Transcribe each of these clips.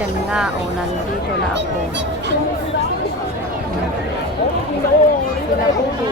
Yan nga, oh, nandito na ako. Sila Bubu.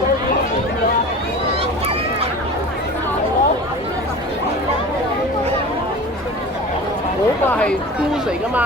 Ủa mà係都嚟㗎嘛，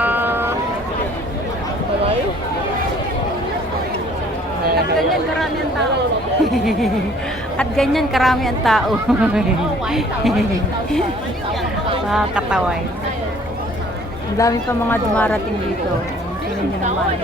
係咪？ At ganyan karami ang tao. At ganyan karami ang tao. Kataway. Ang dami pa mga dumarating dito. Tingnan nyo naman.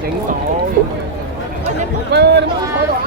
整到。喂，你冇睇到啊？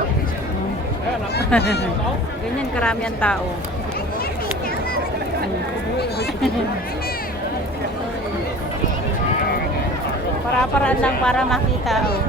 Ganyan karami ang tao. Para-paraan lang para makita. Oh.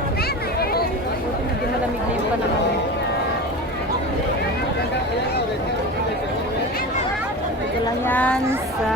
Medyo malamig na yung panahon. Ito lang yan sa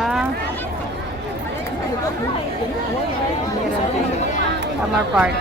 Summer Park.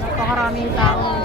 Napakaraming tao.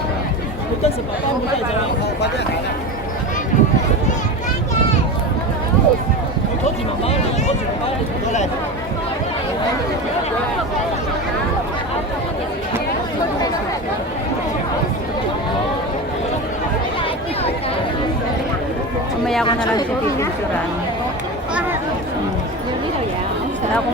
Mamaya ko na lang siya pipicturan.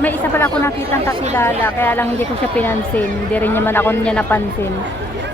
May isa pala ako nakitang kakilala, kaya lang hindi ko siya pinansin. Hindi rin naman ako niya napansin.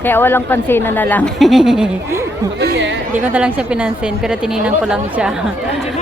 Kaya walang pansinan na lang. Hindi ko na lang siya pinansin, pero tininan ko lang siya.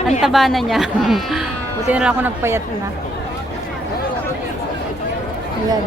Ang taba na niya. Buti na lang ako nagpayat na. Ayan.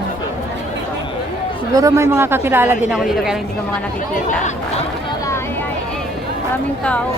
Siguro may mga kakilala din ako dito, kaya hindi ko mga nakikita. Maraming tao.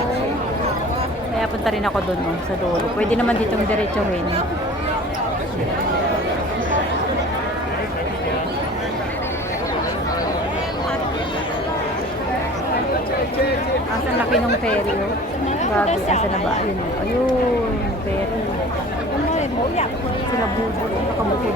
Kaya punta rin ako doon, oh, sa dulo. Pwede naman ditong diretsuhin. Asan laki ng ferry, oh. Grabe, asan na ba? Ayun, oh. Ayun, ferry. Sila Bubu, nakamukid.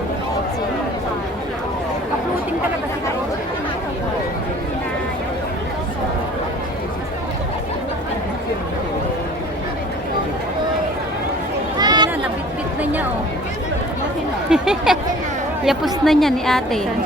Kapluting talaga sila. Ayun na, nabitbit na niya, oh. Yapos na niya ni ate. Oh.